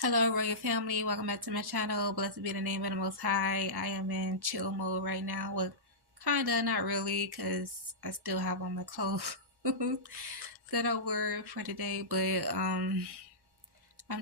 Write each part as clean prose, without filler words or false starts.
Hello, Royal Family. Welcome back to my channel. Blessed be the name of the Most High. I am in chill mode right now. Well, kinda, not really, because I still have on my clothes that I wore for today. But I'm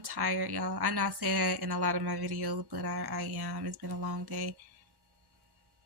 tired, y'all. I know I say that in a lot of my videos, but I am. It's been a long day,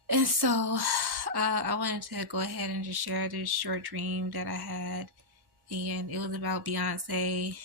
and so I wanted to go ahead and just share this short dream that I had, and it was about Beyonce,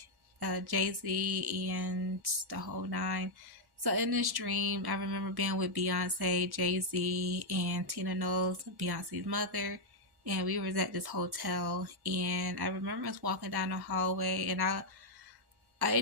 Jay Z, and the whole nine. So in this dream, I remember being with Beyonce, Jay Z, and Tina Knowles, Beyonce's mother, and we was at this hotel. And I remember us walking down the hallway, and I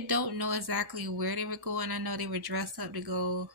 don't know exactly where they were going. I know they were dressed up to go,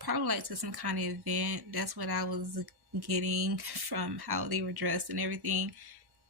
probably like to some kind of event. That's what I was getting from how they were dressed and everything.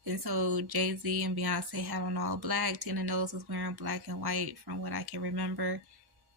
And so Jay Z and Beyonce had on all black. Tina Knowles was wearing black and white, from what I can remember.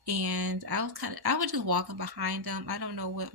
And I was just walking behind them. I don't know what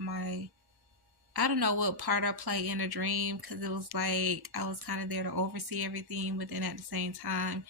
part I played in the dream, because it was like I was kind of there to oversee everything, but then at the same time,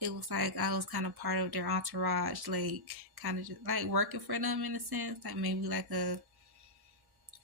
it was like I was kind of part of their entourage, like kind of just like working for them in a sense, like maybe like a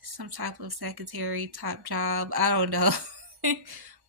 some type of secretary type job. I don't know.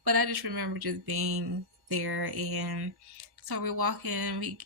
But I just remember just being there. And so we're walking,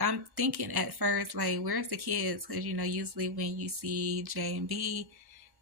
I'm thinking at first, like, where's the kids? Because, usually when you see J and B,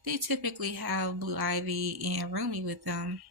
they typically have Blue Ivy and Rumi with them.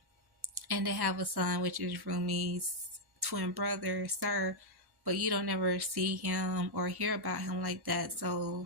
And they have a son, which is Rumi's twin brother, Sir. But you don't ever see him or hear about him like that. So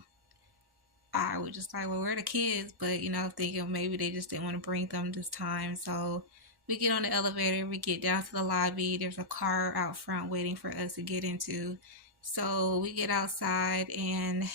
I was just like, well, where are the kids? But, thinking maybe they just didn't want to bring them this time. So we get on the elevator, we get down to the lobby. There's a car out front waiting for us to get into. So we get outside, and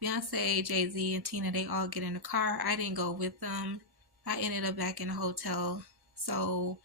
Beyonce, Jay Z, and Tina, they all get in the car. I didn't go with them. I ended up back in the hotel. So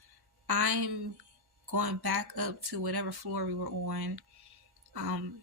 I'm going back up to whatever floor we were on. Um,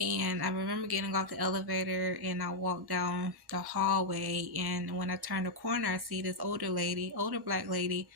and I remember getting off the elevator, and I walked down the hallway. And when I turned the corner, I see this older black lady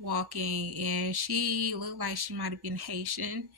walking. And she looked like she might have been Haitian.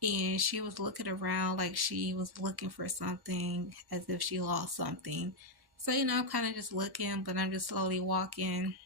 And she was looking around like she was looking for something, as if she lost something. So, I'm kind of just looking, but I'm just slowly walking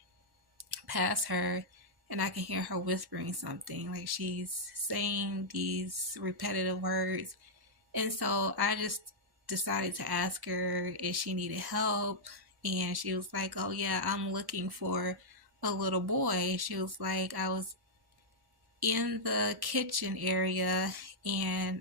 past her, and I can hear her whispering something. Like she's saying these repetitive words, and so I just decided to ask her if she needed help. And she was like, oh, yeah, I'm looking for a little boy. She was like, I was in the kitchen area, and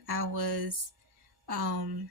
um,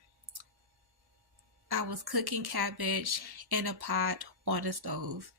I was cooking cabbage in a pot on the stove.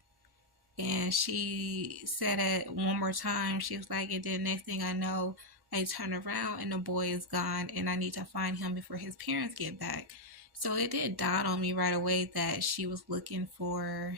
And she said it one more time. She was like, and then next thing I know, I turn around and the boy is gone, and I need to find him before his parents get back. So it did dawn on me right away that she was looking for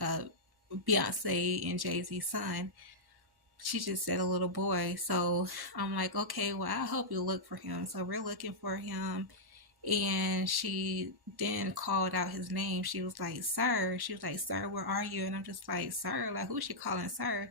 uh, Beyonce and Jay Z's son. She just said a little boy. So I'm like, okay, well, I hope you look for him. So we're looking for him. And she then called out his name. She was like, Sir. She was like, Sir, where are you? And I'm just like, Sir? Like, who's she calling Sir?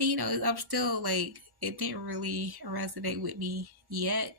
And, I'm still like, it didn't really resonate with me yet.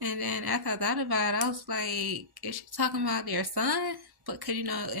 And then after I thought about it, I was like, is she talking about their son? But because,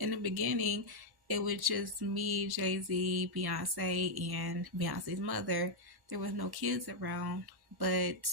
in the beginning, it was just me, Jay Z, Beyonce, and Beyonce's mother. There was no kids around. But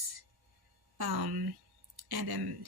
um, and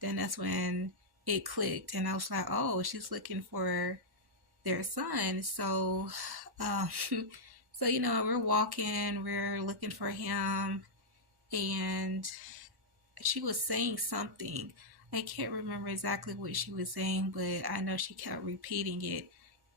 then that's when it clicked, and I was like, oh, she's looking for their son. So um, so we're walking, we're looking for him, and she was saying something. I can't remember exactly what she was saying, but I know she kept repeating it,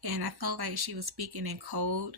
and I felt like she was speaking in code.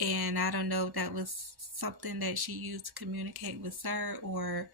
And I don't know if that was something that she used to communicate with Sir, or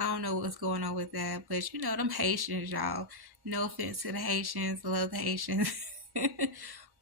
I don't know what's going on with that. But them Haitians, y'all. No offense to the Haitians, I love the Haitians.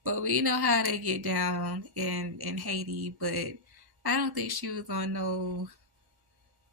But we know how they get down in Haiti. But I don't think she was on no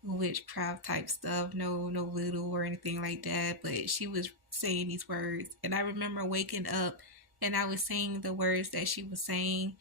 witchcraft type stuff, no voodoo or anything like that. But she was saying these words, and I remember waking up and I was saying the words that she was saying,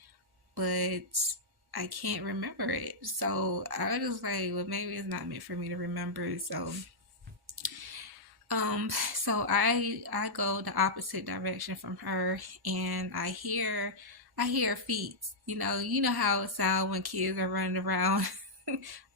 but I can't remember it. So I was just like, well, maybe it's not meant for me to remember. So So I go the opposite direction from her, and I hear feet. You know how it sounds when kids are running around.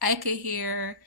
I could hear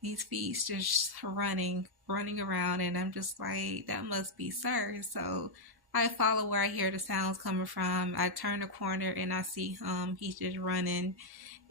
these feet just running around, and I'm just like, that must be Sir. So I follow where I hear the sounds coming from. I turn the corner and I see him. He's just running,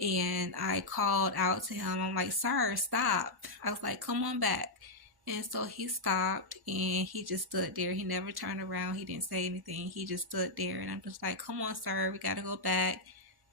and I called out to him. I'm like, Sir, stop. I was like, come on back. And so he stopped and he just stood there. He never turned around. He didn't say anything. He just stood there. And I'm just like, come on, sir. We got to go back.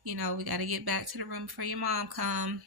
We got to get back to the room before your mom come.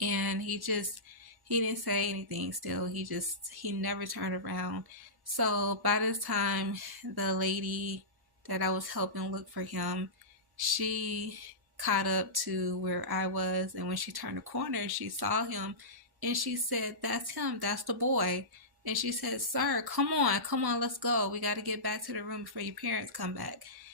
And he didn't say anything still. He never turned around. So by this time, the lady that I was helping look for him, she caught up to where I was. And when she turned the corner, she saw him and she said, that's him. That's the boy. And she said, Sir, come on, let's go. We got to get back to the room before your parents come back.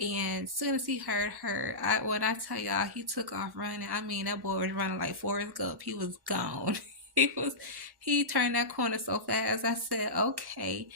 And as soon as he heard her, when I tell y'all, he took off running. I mean, that boy was running like Forrest Gump. He was gone. He turned that corner so fast. I said, okay,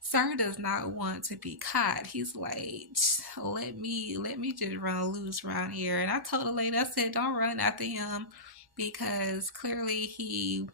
Sir does not want to be caught. He's like, let me just run loose around here. And I told the lady, I said, don't run after him because clearly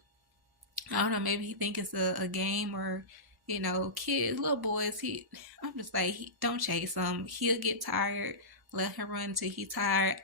I don't know, maybe he think it's a game or, kids, little boys. I'm just like, don't chase him. He'll get tired. Let him run until he tire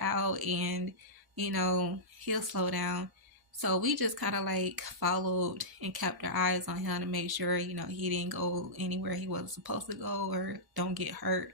out, and he'll slow down. So we just kind of like followed and kept our eyes on him to make sure he didn't go anywhere he wasn't supposed to go or don't get hurt.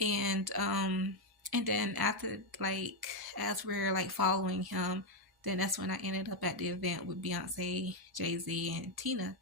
And then after, like, as we're like following him, then that's when I ended up at the event with Beyonce, Jay-Z, and Tina.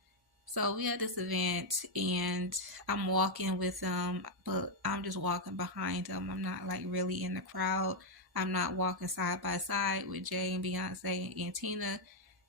So we had this event, and I'm walking with them, but I'm just walking behind them. I'm not like really in the crowd. I'm not walking side by side with Jay and Beyonce and Tina.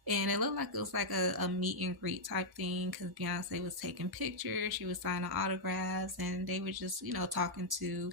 And it looked like it was like a meet and greet type thing because Beyonce was taking pictures, she was signing autographs, and they were just, talking to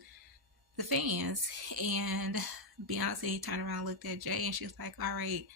the fans. And Beyonce turned around, looked at Jay, and she was like, all right,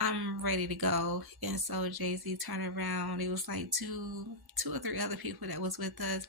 I'm ready to go. And so Jay-Z turned around. It was like two or three other people that was with us.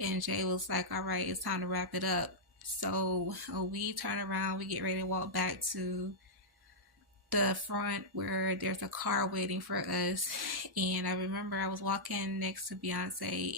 And Jay was like, all right, it's time to wrap it up. So we turn around, we get ready to walk back to the front where there's a car waiting for us. And I remember I was walking next to Beyonce,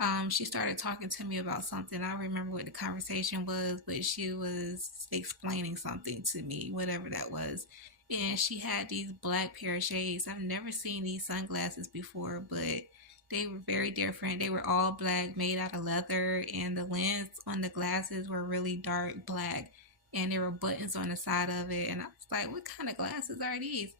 and she started talking to me about something. I don't remember what the conversation was, but she was explaining something to me, whatever that was. And she had these black pair of shades. I've never seen these sunglasses before, but they were very different. They were all black, made out of leather, and the lens on the glasses were really dark black. And there were buttons on the side of it. And I was like, what kind of glasses are these?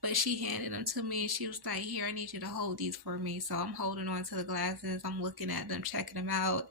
But she handed them to me and she was like, here, I need you to hold these for me. So I'm holding on to the glasses. I'm looking at them, checking them out.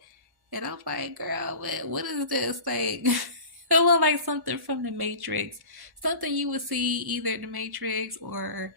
And I'm like, girl, what is this? Like, it looked like something from the Matrix. Something you would see either in the Matrix or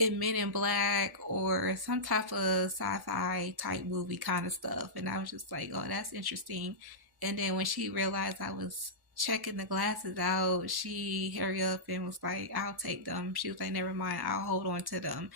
in Men in Black or some type of sci-fi type movie kind of stuff. And I was just like, oh, that's interesting. And then when she realized I was checking the glasses out, she hurried up and was like, I'll take them. She was like, never mind, I'll hold on to them.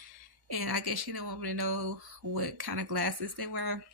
And I guess she didn't want me to know what kind of glasses they were.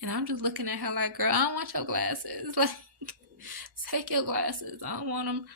And I'm just looking at her like, girl, I don't want your glasses. Like, take your glasses. I don't want them.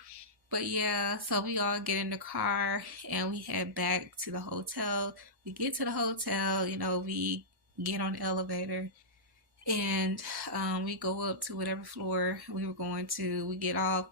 But yeah, so we all get in the car and we head back to the hotel. We get to the hotel, we get on the elevator, and we go up to whatever floor we were going to. We get off,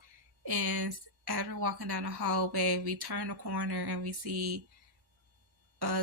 and as we're walking down the hallway, we turn the corner and we see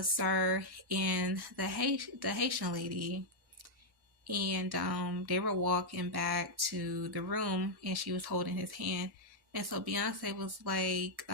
Sir and the Haitian lady. And they were walking back to the room, and she was holding his hand. And so Beyonce was like,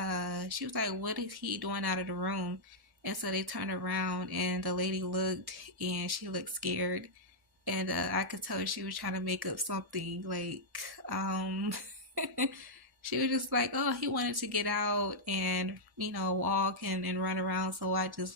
she was like, what is he doing out of the room? And so they turned around, and the lady looked, and she looked scared. And I could tell she was trying to make up something. Like, she was just like, oh, he wanted to get out and, walk and run around. So I took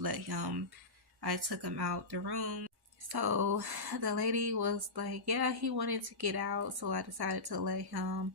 him out the room. So the lady was like, yeah, he wanted to get out. So I decided to let him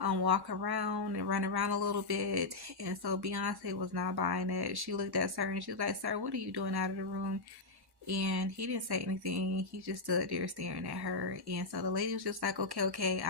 walk around and run around a little bit. And so Beyonce was not buying it. She looked at Sir and she was like, "Sir, what are you doing out of the room?" And he didn't say anything. He just stood there staring at her. And so the lady was just like, "Okay, okay."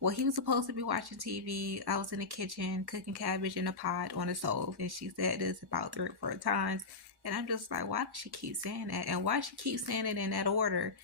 Well, he was supposed to be watching TV. I was in the kitchen cooking cabbage in a pot on the stove. And she said this about 3 or 4 times. And I'm just like, why does she keep saying that? And why she keep saying it in that order?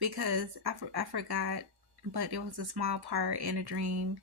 Because I forgot, but there was a small part in a dream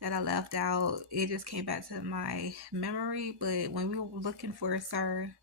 that I left out. It just came back to my memory. But when we were looking for Sir,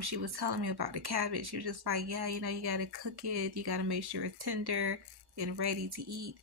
she was telling me about the cabbage. She was just like, yeah, you gotta cook it, you gotta make sure it's tender and ready to eat,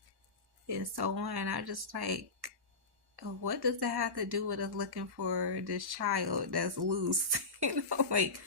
and so on. I just like, what does that have to do with us looking for this child that's loose? Like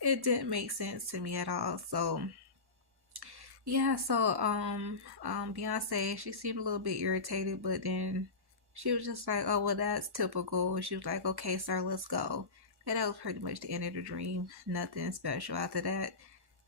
it didn't make sense to me at all. So yeah, so Beyonce, she seemed a little bit irritated, but then she was just like, "Oh well, that's typical." She was like, "Okay, sir, let's go." And that was pretty much the end of the dream. Nothing special after that.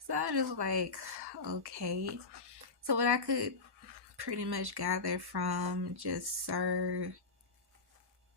So I just like, okay. So what I could pretty much gather from just Sir,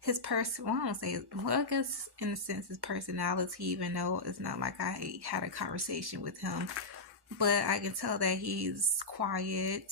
his person, well, I don't say, well, I guess in a sense his personality, even though it's not like I had a conversation with him, but I can tell that he's quiet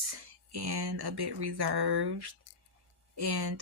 and a bit reserved, and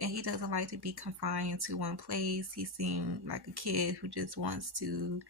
he doesn't like to be confined to one place. He seemed like a kid who just wants to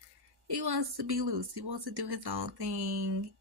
be loose. He wants to do his own thing.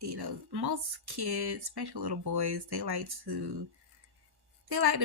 Most kids, especially little boys, they like to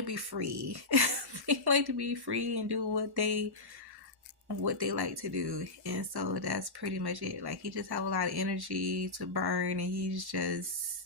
be free. They like to be free and do what they like to do. And so that's pretty much it. Like he just have a lot of energy to burn, and he's just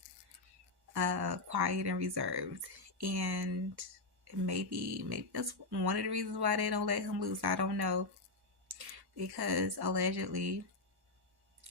quiet and reserved. And maybe that's one of the reasons why they don't let him loose. I don't know, because allegedly,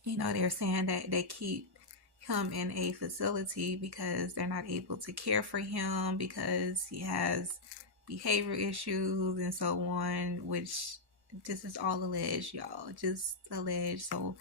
they're saying that they keep him in a facility because they're not able to care for him because he has behavior issues and so on, which this is all alleged, y'all. Just alleged. So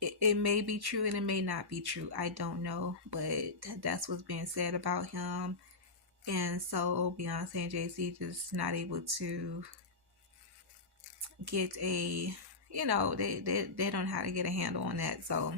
it may be true and it may not be true. I don't know, but that's what's being said about him. And so Beyonce and Jay-Z just not able to get they don't know how to get a handle on that. So,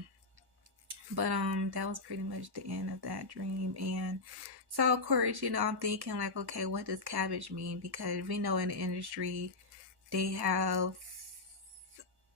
but that was pretty much the end of that dream. And so of course, I'm thinking like, okay, what does cabbage mean? Because we know in the industry they have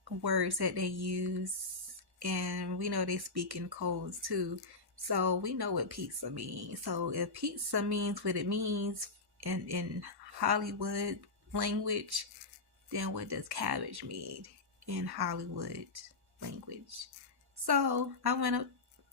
words that they use, and we know they speak in codes too. So we know what pizza means. So if pizza means what it means in Hollywood language, then what does cabbage mean in Hollywood language? So I went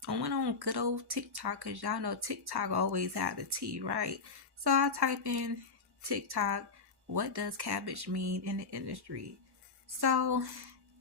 on good old TikTok, because y'all know TikTok always had the T, right? So I type in TikTok, what does cabbage mean in the industry? So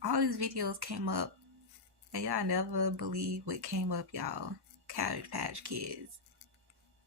all these videos came up, and y'all never believe what came up, y'all. Cabbage Patch Kids.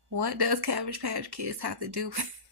What does Cabbage Patch Kids have to do with?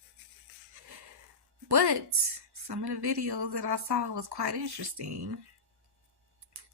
But some of the videos that I saw was quite interesting.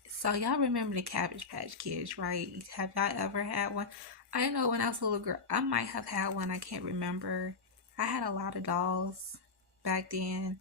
So y'all remember the Cabbage Patch Kids, right? Have y'all ever had one? I know when I was a little girl, I might have had one. I can't remember. I had a lot of dolls back then,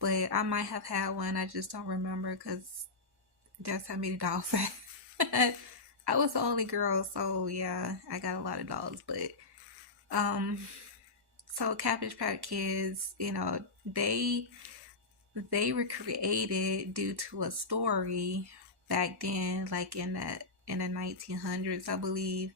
but I might have had one. I just don't remember because that's how many dolls I had. I was the only girl, so yeah, I got a lot of dolls. But um, so Cabbage Patch Kids, they were created due to a story back then, like in the 1900s, I believe.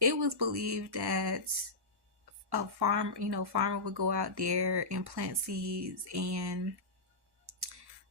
It was believed that farmer would go out there and plant seeds, and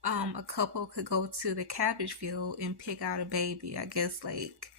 a couple could go to the cabbage field and pick out a baby. I guess like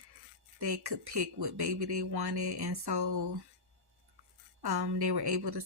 they could pick what baby they wanted, and so they were able to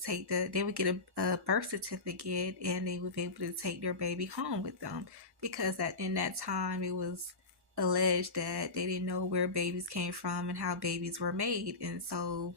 they would get a birth certificate, and they would be able to take their baby home with them, because in that time it was alleged that they didn't know where babies came from and how babies were made, and so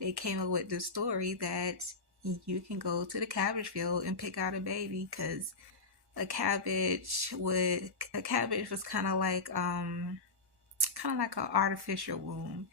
they came up with the story that you can go to the cabbage field and pick out a baby, because a cabbage was kind of like an artificial womb.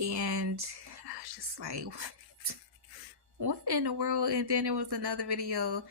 And I was just like, what? What in the world? And then there was another video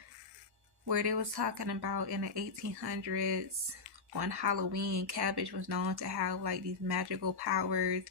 where they was talking about in the 1800s on Halloween, cabbage was known to have like these magical powers,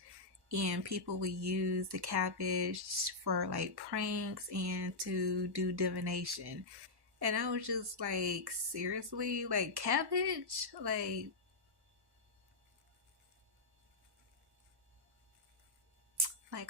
and people would use the cabbage for like pranks and to do divination. And I was just like, seriously, like cabbage, like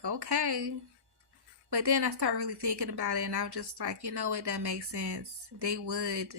okay. But then I started really thinking about it, and I was just like, you know what, that makes sense. They would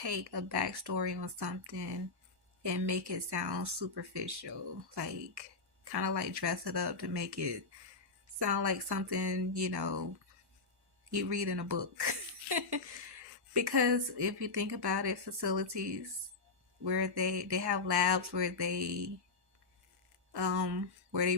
take a backstory on something and make it sound superficial, like kind of like dress it up to make it sound like something, you read in a book. Because if you think about it, facilities where they have labs where they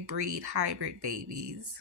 breed hybrid babies.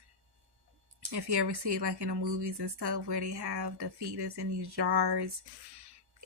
If you ever see like in the movies and stuff where they have the fetus in these jars,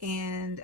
and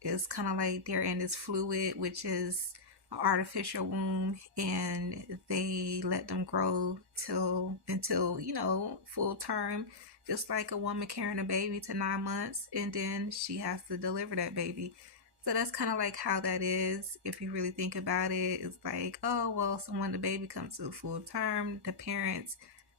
it's kind of like they're in this fluid, which is an artificial womb, and they let them grow till until full term, just like a woman carrying a baby to 9 months, and then she has to deliver that baby. So that's kind of like how that is. If you really think about it, it's like, oh well, so when the baby comes to full term, the parents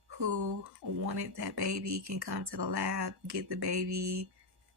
who wanted that baby can come to the lab, get the baby,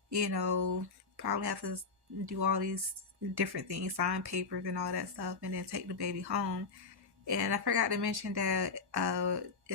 you know, probably have to do all these different things, sign papers and all that stuff, and then take the baby home. And I forgot to mention that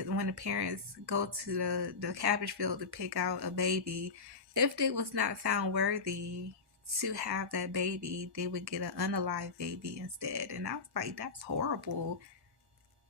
when the parents go to the cabbage field to pick out a baby, if they was not found worthy to have that baby, they would get an unalive baby instead. And I was like, that's horrible.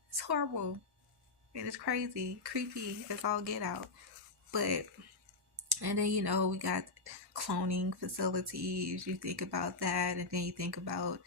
It's horrible. And it's crazy, creepy as all get out. But and then we got cloning facilities. You think about that, and then you think about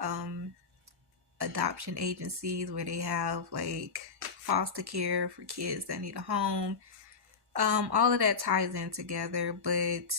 um, adoption agencies where they have like foster care for kids that need a home. All of that ties in together, but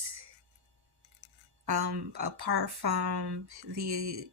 apart from the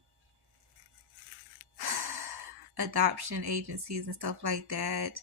adoption agencies and stuff like that,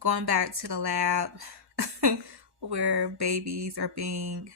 going back to the lab where babies are being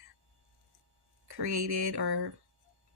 created, or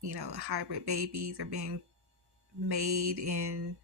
hybrid babies are being made, and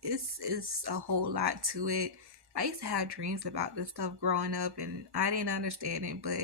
it's a whole lot to it. I used to have dreams about this stuff growing up, and I didn't understand it, but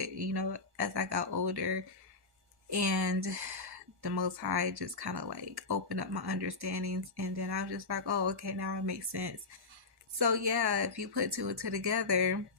as I got older and the Most High just kind of like opened up my understandings, and then I was just like, oh, okay, now it makes sense. So yeah, if you put two and two together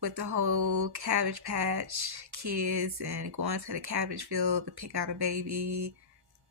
with the whole Cabbage Patch Kids and going to the cabbage field to pick out a baby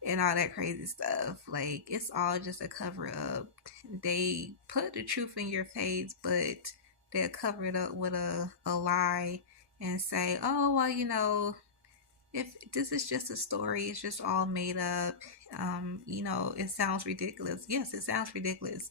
and all that crazy stuff, like it's all just a cover up. They put the truth in your face, but they'll cover it up with a lie and say, oh, well, if this is just a story, it's just all made up. It sounds ridiculous. Yes, it sounds ridiculous.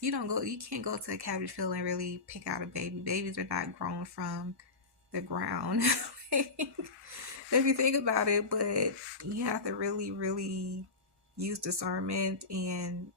You can't go to a cabbage field and really pick out a baby. Babies are not grown from the ground. If you think about it, but you have to really, really use discernment, and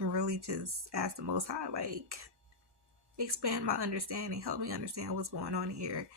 really just ask the Most High, like, expand my understanding, help me understand what's going on here.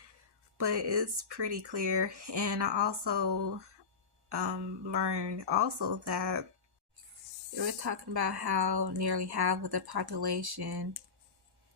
But it's pretty clear. And I also learned also that they were talking about how nearly half of the population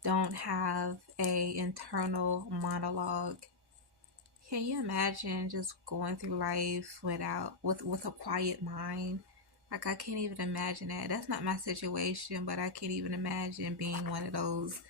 don't have a internal monologue. Can you imagine just going through life with a quiet mind? Like I can't even imagine that. That's not my situation, but I can't even imagine being one of those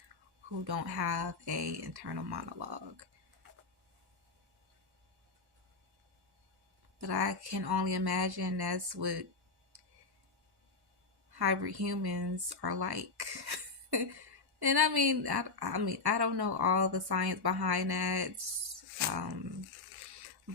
who don't have a internal monologue. But I can only imagine that's what hybrid humans are like. And I don't know all the science behind that, um,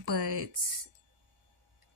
but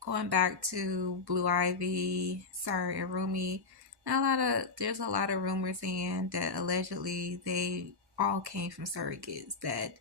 going back to Blue Ivy, Sir and Rumi, there's a lot of rumors saying that allegedly they all came from surrogates. That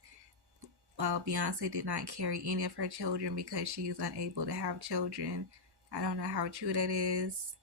Beyonce did not carry any of her children because she is unable to have children. I don't know how true that is.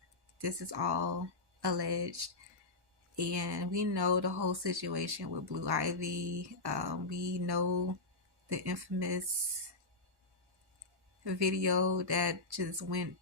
This is all alleged. And we know the whole situation with Blue Ivy. We know the infamous video that just went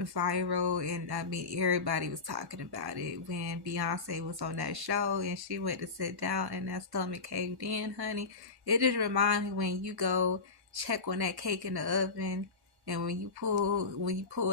viral, and I mean everybody was talking about it when Beyonce was on that show and she went to sit down and that stomach caved in, honey. It just reminds me when you go check on that cake in the oven, and when you pull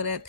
that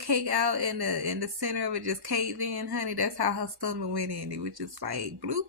cake out and the center of it just caved in, honey, that's how her stomach went in. It was just like bloop,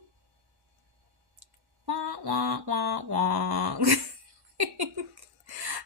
wah wah wah wah.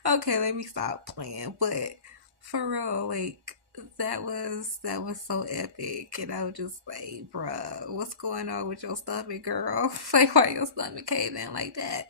Okay, let me stop playing. But for real, like that was so epic, and I was just like, bruh, what's going on with your stomach, girl? Like, why your stomach caved in like that?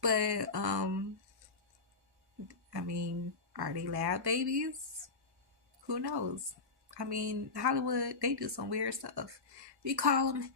But I mean, are they lab babies? Who knows? I mean, Hollywood, they do some weird stuff. We call them,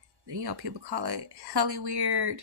people call it Helly Weird,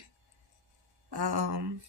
um,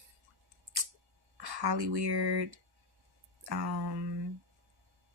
Hollyweird. Um,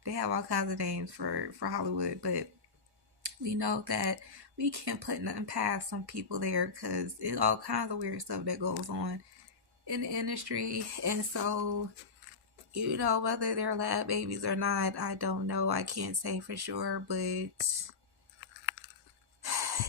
they have all kinds of names for Hollywood, but we know that we can't put nothing past some people there because it's all kinds of weird stuff that goes on in the industry. And so, whether they're lab babies or not, I don't know. I can't say for sure, but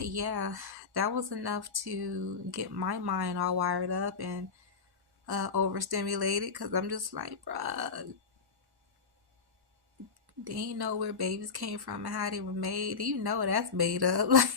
yeah, that was enough to get my mind all wired up and overstimulated because I'm just like, bruh, they ain't know where babies came from and how they were made. That's made up. Like,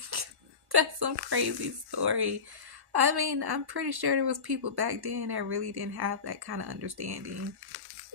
that's some crazy story. I mean, I'm pretty sure there was people back then that really didn't have that kind of understanding,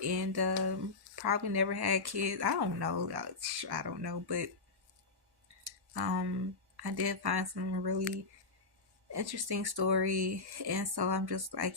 and probably never had kids. I don't know. I don't know, but I did find some really interesting story, and so I'm just like,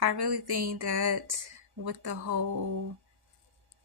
I really think that with the whole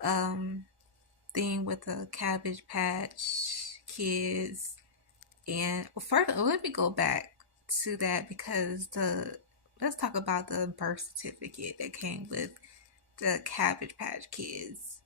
um thing with the Cabbage Patch Kids, and first let me go back to that because the let's talk about the birth certificate that came with the Cabbage Patch Kids.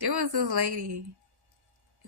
There was this lady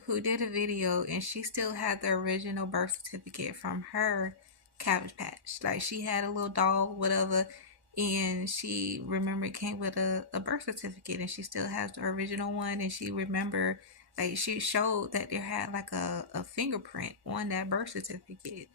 who did a video and she still had the original birth certificate from her Cabbage Patch. Like, she had a little doll, whatever, and she remember it came with a birth certificate, and she still has the original one. And she remember, like, she showed that there had like a fingerprint on that birth certificate,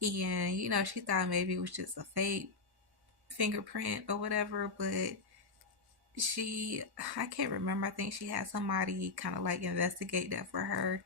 and she thought maybe it was just a fake fingerprint or whatever, but I can't remember. I think she had somebody kind of like investigate that for her,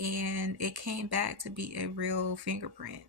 and it came back to be a real fingerprint.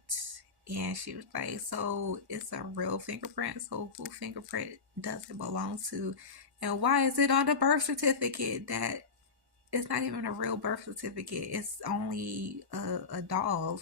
And she was like, so it's a real fingerprint, so who fingerprint does it belong to, and why is it on the birth certificate that it's not even a real birth certificate, it's only a doll.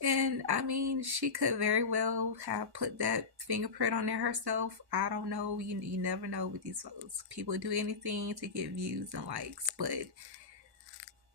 And I mean, she could very well have put that fingerprint on there herself. I don't know. You never know with these folks. People do anything to get views and likes, but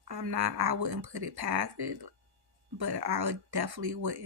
I wouldn't put it past it. But I would definitely wouldn't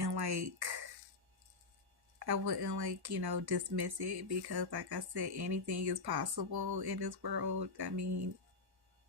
dismiss it, because like I said, anything is possible in this world. I mean,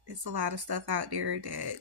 it's a lot of stuff out there that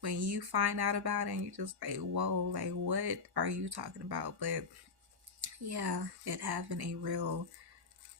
when you find out about it, and you're just like, whoa, like, what are you talking about? But yeah, it having a real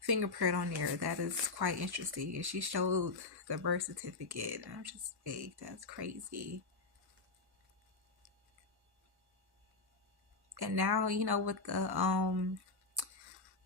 fingerprint on there, that is quite interesting. And she showed the birth certificate. I'm just like, that's crazy. And now, with the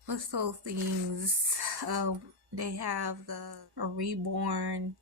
what's those things? Uh, they have the a reborn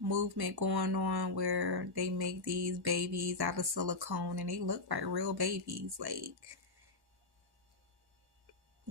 movement going on where they make these babies out of silicone and they look like real babies. Like,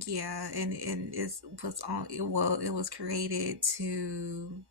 yeah, and it was created to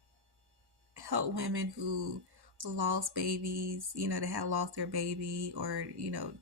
help women who lost babies, they had lost their baby, or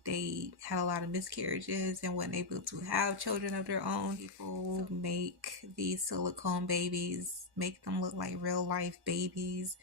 they had a lot of miscarriages and weren't able to have children of their own. People make these silicone babies, make them look like real life babies,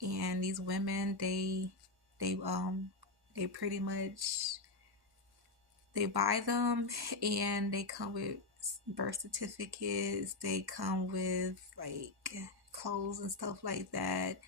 and these women, they pretty much they buy them, and they come with birth certificates. They come with like clothes and stuff like that.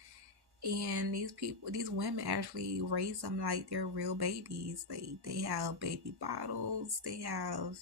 And these people, these women actually raise them like they're real babies. Like they have baby bottles, they have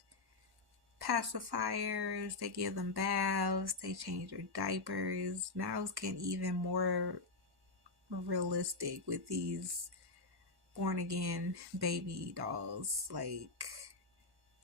pacifiers, they give them baths, they change their diapers. Now it's getting even more realistic with these born again baby dolls. Like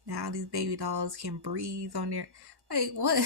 now these baby dolls can breathe on their, like what?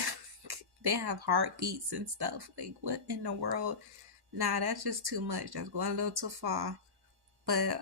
They have heartbeats and stuff. Like what in the world? Nah, that's just too much. That's going a little too far. But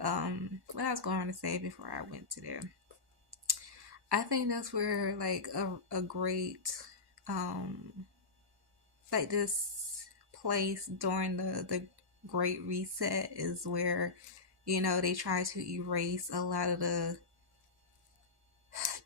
what I was going to say before I went to there, I think that's where like a great um like this place during the Great Reset is where they try to erase a lot of the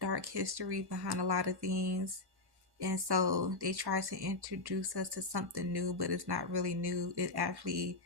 dark history behind a lot of things. And so they try to introduce us to something new, but it's not really new. It actually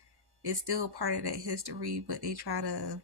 is still part of that history, but they try to,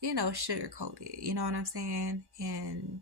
sugarcoat it. You know what I'm saying? And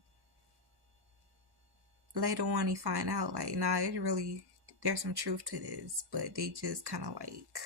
later on, you find out, like, nah, it really, there's some truth to this, but they just kind of like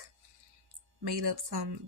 made up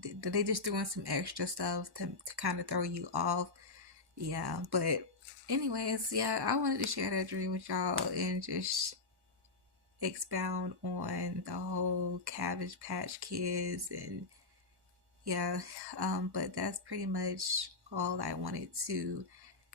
they just threw in some extra stuff to kind of throw you off. Yeah, but anyways, yeah, I wanted to share that dream with y'all and just expound on the whole Cabbage Patch Kids and yeah, but that's pretty much all I wanted to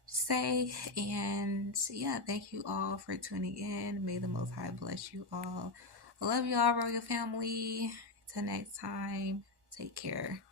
say. And yeah, thank you all for tuning in. May the Most High bless you all. I love you all, Royal Family. Till next time, take care.